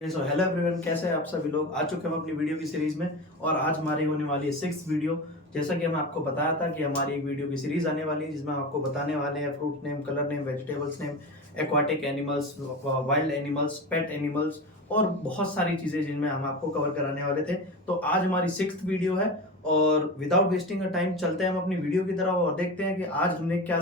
So hello everyone, कैसे हैं आप सभी लोग। आ चुके हम अपनी वीडियो की सीरीज में और आज हमारी होने वाली है 6th वीडियो। जैसा कि मैं आपको बताया था कि हमारी एक वीडियो की सीरीज आने वाली है जिसमें हम आपको बताने वाले हैं fruit name, colour name, vegetables name, aquatic animals, wild animals, pet animals और बहुत सारी चीजें जिनमें हम आपको कवर कराने वाले थे। तो आज हमारी 6th वीडियो है और विदाउट वेस्टिंग टाइम चलते हैं हम अपनी वीडियो की तरफ और देखते हैं कि आज हमने क्या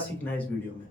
सीखना है इस वीडियो में।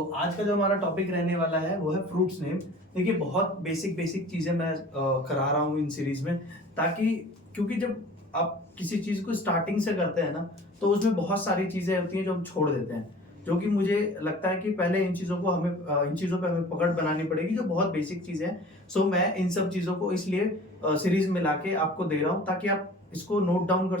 आज का जो हमारा टॉपिक रहने वाला है वो है फ्रूट्स नेम। देखिए, बहुत बेसिक बेसिक चीजें मैं करा रहा हूँ इन सीरीज में, ताकि क्योंकि जब आप किसी चीज को स्टार्टिंग से करते हैं ना, तो उसमें बहुत सारी चीजें होती हैं जो हम छोड़ देते हैं, जो कि मुझे लगता है कि पहले इन चीजों को हमें इन चीजों पे हमें पकड़ बनानी पड़ेगी जो बहुत बेसिक चीजें हैं। मैं इन सब चीजों को इसलिए सीरीज में लाके आपको दे रहा हूँ ताकि आप इसको नोट डाउन कर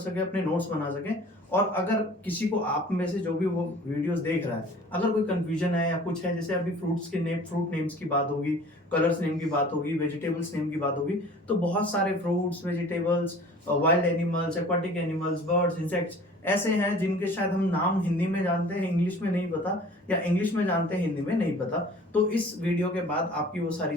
सके, अपने नोट्स बना सकें। और अगर किसी को आप में से जो भी वो वीडियोस देख रहा है, अगर कोई कंफ्यूजन है या कुछ है, जैसे अभी फ्रूट्स के नेम, फ्रूट नेम्स की बात होगी, कलर्स नेम की बात होगी, वेजिटेबल्स नेम की बात होगी, तो बहुत सारे fruits, vegetables, wild animals, aquatic animals, birds, insects ऐसे हैं जिनके शायद हम नाम हिंदी में जानते हैं, इंग्लिश में नहीं पता, या इंग्लिश में जानते हैं, हिंदी में नहीं पता। तो इस वीडियो के बाद आपकी वो सारी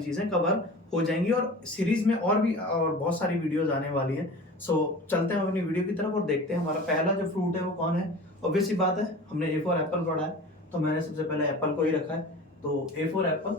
चीजें कवर हो जाएंगी और सीरीज में और भी और बहुत सारी वीडियोस आने वाली हैं। चलते हैं अपनी वीडियो की तरफ और देखते हैं हमारा पहला जो फ्रूट है वो कौन है। ऑब्वियस सी बात है, हमने ए फॉर एप्पल पढ़ा है तो मैंने सबसे पहले एप्पल को ही रखा है। तो ए फॉर एप्पल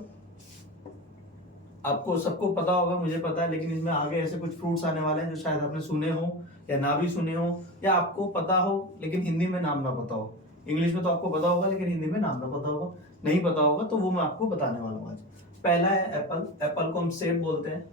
आपको सबको पता होगा, मुझे पता है, लेकिन इसमें आगे ऐसे कुछ फ्रूट्स आने वाले हैं जो शायद आपने सुने हो या ना भी सुने हो, या आपको पता हो लेकिन हिंदी में नाम ना पता हो। इंग्लिश में तो आपको पता होगा लेकिन हिंदी में नाम ना पता होगा, नहीं पता होगा, तो वो मैं आपको बताने वाला हूँ आज। पहला है एप्पल। एप्पल को हम सेब बोलते हैं।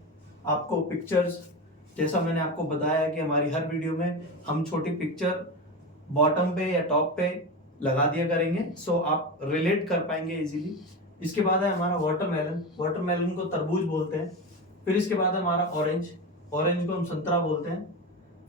आपको पिक्चर्स, जैसा मैंने आपको बताया कि हमारी हर वीडियो में हम छोटी पिक्चर बॉटम पे या टॉप पे लगा दिया करेंगे, आप रिलेट कर पाएंगे इजीली। इसके बाद है हमारा वाटरमेलन। वाटरमेलन को तरबूज बोलते हैं। फिर इसके बाद है हमारा ऑरेंज। ऑरेंज को हम संतरा बोलते हैं।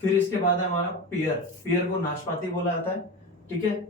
फिर इसके बाद है हमारा पियर। पियर को नाशपाती बोला जाता है, ठीक है।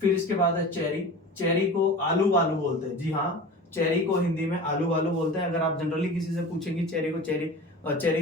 फिर इसके बाद है चेरी। चेरी को आलू आलू बोलते हैं। जी हाँ, चेरी को हिंदी में आलू आलू बोलते हैं। अगर आप जनरली किसी से पूछेंगे चेरी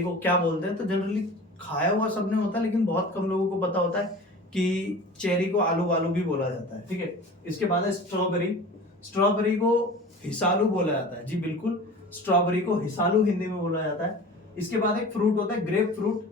को क्या बोलते हैं, तो जनरली खाया हुआ सबने होता है, लेकिन बहुत कम लोगों को पता होता है कि चेरी को आलू आलू भी बोला जाता है, ठीक है। इसके बाद है स्ट्रॉबेरी। स्ट्रॉबेरी को हिसालू बोला जाता है, जी बिल्कुल, स्ट्रॉबेरी को हिसालू हिंदी में बोला जाता है। इसके बाद एक फ्रूट होता है ग्रेप फ्रूट,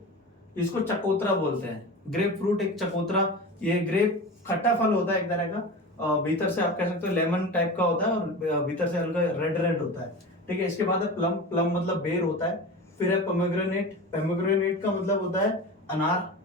इसको चकोतरा बोलते हैं। ग्रेप फ्रूट एक चकोतरा, ये ग्रेप खट्टा फल होता है एक तरह का, भीतर से आप कह सकते हो लेमन टाइप का होता है और भीतर से हल्का रेड रेड होता है, ठीक है। इसके बाद है प्लम। प्लम मतलब बेर होता है। फिर है पोमेग्रेनेट। पोमेग्रेनेट का मतलब होता है अनार।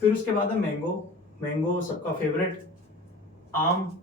फिर उसके बाद है मैंगो। मैंगो सबका फेवरेट। आम,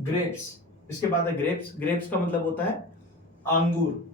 ग्रेप्स। इसके बाद है ग्रेप्स। ग्रेप्स का मतलब होता है अंगूर।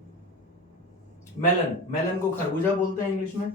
मेलन। मेलन को खरबूजा बोलते हैं इंग्लिश में,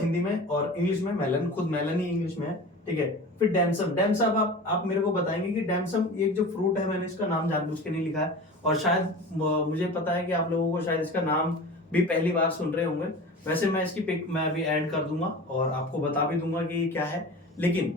हिंदी में, और इंग्लिश में मेलन, खुद मेलन ही इंग्लिश में है, ठीक है। फिर डैमसम। डैमसम आप मेरे को बताएंगे कि डैमसम एक जो फ्रूट है, मैंने इसका नाम जानबूझ के नहीं लिखा है और शायद मुझे पता है कि आप लोगों को शायद इसका नाम भी पहली बार सुन रहे होंगे। वैसे मैं इसकी पिक मैं अभी ऐड कर दूंगा और आपको बता भी दूंगा कि ये क्या है, लेकिन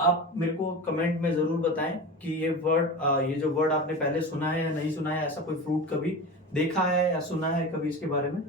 आप मेरे को कमेंट में जरूर बताएं कि ये जो वर्ड आपने पहले सुना है या नहीं सुना है, ऐसा कोई फ्रूट कभी देखा है या सुना है कभी इसके बारे में।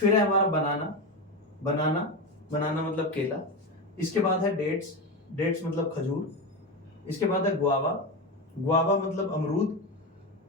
फिर है हमारा बनाना। बनाना, बनाना मतलब केला। इसके बाद है डेट्स। डेट्स मतलब खजूर। इसके बाद है गुआवा। गुआवा मतलब अमरूद।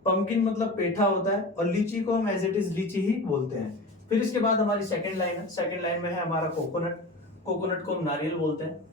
पंपकिन मतलब पेठा होता है, और लीची को हम एज इट इज लीची ही बोलते हैं। फिर इसके बाद हमारी सेकंड लाइन है। सेकंड लाइन में है हमारा कोकोनट। कोकोनट को हम नारियल बोलते हैं।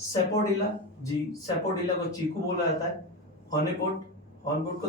सेपोडिला, जी सेपोडिला को चीकू बोला जाता है। हॉर्नेकोट, हॉर्नकोट को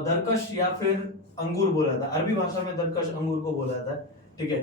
दरकश या फिर अंगूर बोला जाता है। अरबी भाषा में दरकश अंगूर को बोला जाता है, ठीक है।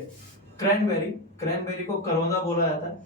क्रैनबेरी, क्रैनबेरी को करौंदा बोला जाता है।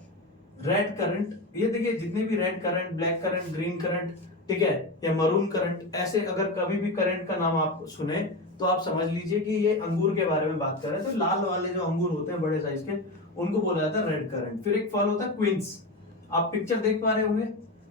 रेड करंट, ये देखिए जितने भी red current, black currant, green current, ठीक है, या मरून करंट, ऐसे अगर कभी भी करंट का नाम आप सुने तो आप समझ लीजिए कि ये अंगूर के बारे में बात कर रहे हैं। तो लाल वाले जो अंगूर होते हैं बड़े साइज के, उनको बोला जाता है रेड करंट। फिर एक फल होता है क्विंस। आप पिक्चर देख पा रहे होंगे।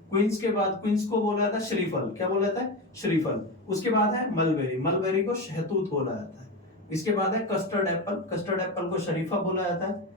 क्विंस के बाद क्विंस को बोला जाता है श्रीफल। क्या बोला जाता है? श्रीफल। उसके बाद है मलबेरी। मलबेरी को शहतूत बोला जाता है। इसके बाद है कस्टर्ड एप्पल। कस्टर्ड एप्पल को शरीफा बोला जाता है।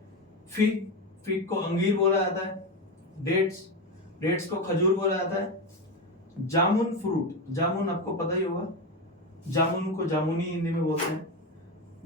फिग, फिग को अंगूर बोला जाता है। डेट्स, डेट्स को खजूर बोला जाता है। जामुन फ्रूट, जामुन आपको पता ही होगा, जामुन को जामुनी हिंदी में बोलते हैं।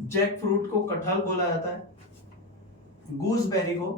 जैक फ्रूट को कटहल बोला जाता है। गूसबेरी को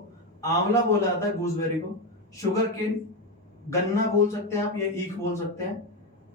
आंवला बोला जाता है, गूसबेरी को। शुगर केन, गन्ना बोल सकते हैं आप, या ईख बोल सकते हैं।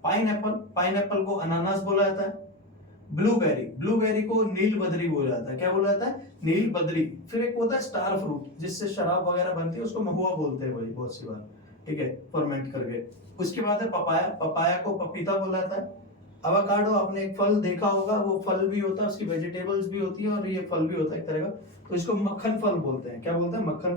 पाइन एप्पल, पाइन एप्पल को अनानास बोला जाता है। ब्लूबेरी, ब्लूबेरी को नील बदरी बोला जाता है। क्या बोला जाता है? नील बदरी। फिर एक होता है स्टार फ्रूट, जिससे शराब वगैरह बनती है, उसको महुआ बोलते हैं वही बहुत सी बार, ठीक है, फर्मेंट करके। उसके बाद है पपाया, पपाया को पपीता बोला जाता है। अवाकाडो, आपने एक फल देखा होगा, वो फल भी होता है, उसकी वेजिटेबल्स भी होती है और ये फल भी होता है एक तरह का, तो इसको मक्खन फल बोलते हैं। क्या बोलते हैं? मक्खन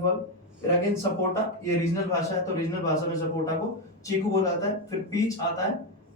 फल। फिर अगेन सपोटा, ये रीजनल भाषा है तो रीजनल भाषा में सपोटा को चीकू बोला जाता है। फिर पीच आता है,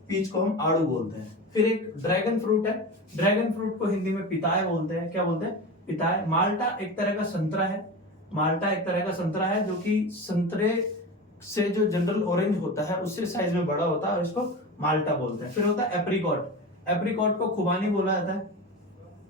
पीच को हम आड़ू बोलते हैं। फिर एक ड्रैगन फ्रूट है, ड्रैगन फ्रूट को हिंदी में पिताय बोलते हैं। क्या बोलते हैं? पिताय। माल्टा एक तरह का संतरा है, माल्टा एक तरह का संतरा है जो कि संतरे से जो जनरल ऑरेंज होता है उससे साइज में बड़ा होता है और इसको माल्टा बोलते हैं। फिर होता है एप्रिकॉट, एप्रिकॉट को खुबानी बोला जाता है।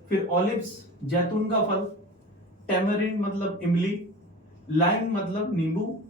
फिर ऑलिव्स, जैतून का फल। टेमरिन मतलब इमली। लाइम मतलब नींबू।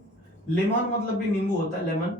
लेमन मतलब भी नींबू होता है, लेमन।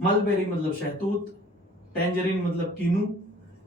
मलबेरी मतलब शहतूत। टेंजरीन मतलब कीनू,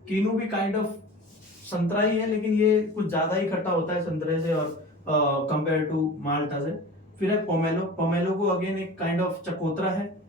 कीनू भी काइंड ऑफ संतरा ही है, लेकिन ये कुछ ज्यादा ही खट्टा होता है संतरे से और कंपेयर टू माल्टा से। फिर है पोमेलो, पोमेलो को अगेन एक काइंड ऑफ चकोतरा है।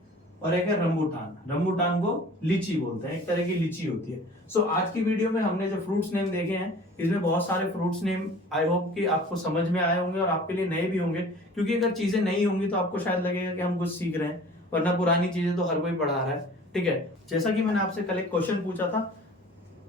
और एक है रंबूटान, रंबूटान को लीची बोलते हैं, एक तरह की लीची होती है। सो आज की वीडियो में हमने जो फ्रूट्स नेम देखे हैं, इसमें बहुत सारे फ्रूट्स नेम आई होप कि आपको समझ में आए होंगे और आपके लिए नए भी होंगे, क्योंकि अगर चीजें नई होंगी तो आपको शायद लगेगा कि हम कुछ सीख रहे हैं, वरना पुरानी चीजें तो हर कोई पढ़ा रहा है, ठीक है। जैसा कि मैंने आपसे कल एक क्वेश्चन पूछा था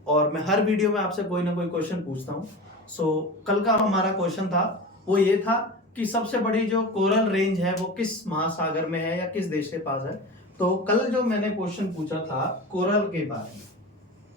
और मैं हर वीडियो में आपसे कोई ना कोई क्वेश्चन पूछता हूँ। सो कल का हमारा क्वेश्चन था वो ये था कि सबसे बड़ी जो कोरल रेंज है वो किस महासागर में है या किस देश के पास है। तो कल जो मैंने क्वेश्चन पूछा था कोरल के बारे में,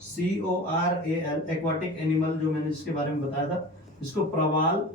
CORAL, एक्वाटिक एनिमल जो मैंने जिसके बारे में बताया था, जिसको प्रवाल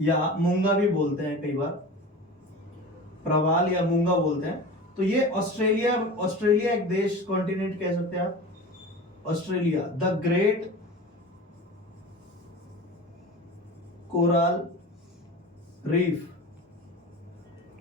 या मूंगा भी बोलते हैं, कई बार प्रवाल या मूंगा बोलते हैं। तो ये ऑस्ट्रेलिया, ऑस्ट्रेलिया एक देश, कॉन्टिनेंट कह सकते हैं आप, Australia, the great coral reef.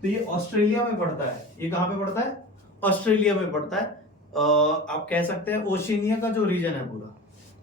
तो ये ऑस्ट्रेलिया में पड़ता है। ये कहां पे पड़ता है? ऑस्ट्रेलिया में पड़ता है। आप कह सकते हैं ओशिनिया का जो रीजन है पूरा,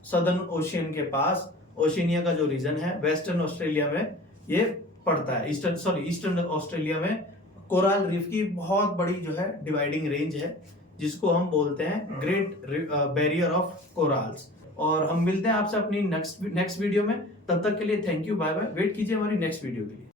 सदर्न ओशियन के पास ओशिनिया का जो रीजन है, वेस्टर्न ऑस्ट्रेलिया में ये पड़ता है। ईस्टर्न ऑस्ट्रेलिया में कोरल रीफ की बहुत बड़ी जो है डिवाइडिंग रेंज है, जिसको हम बोलते हैं ग्रेट बैरियर ऑफ कोरल्स। और हम मिलते हैं आपसे अपनी नेक्स्ट वीडियो में। तब तक के लिए thank you, bye bye. Wait कीजिए हमारी नेक्स्ट वीडियो के लिए।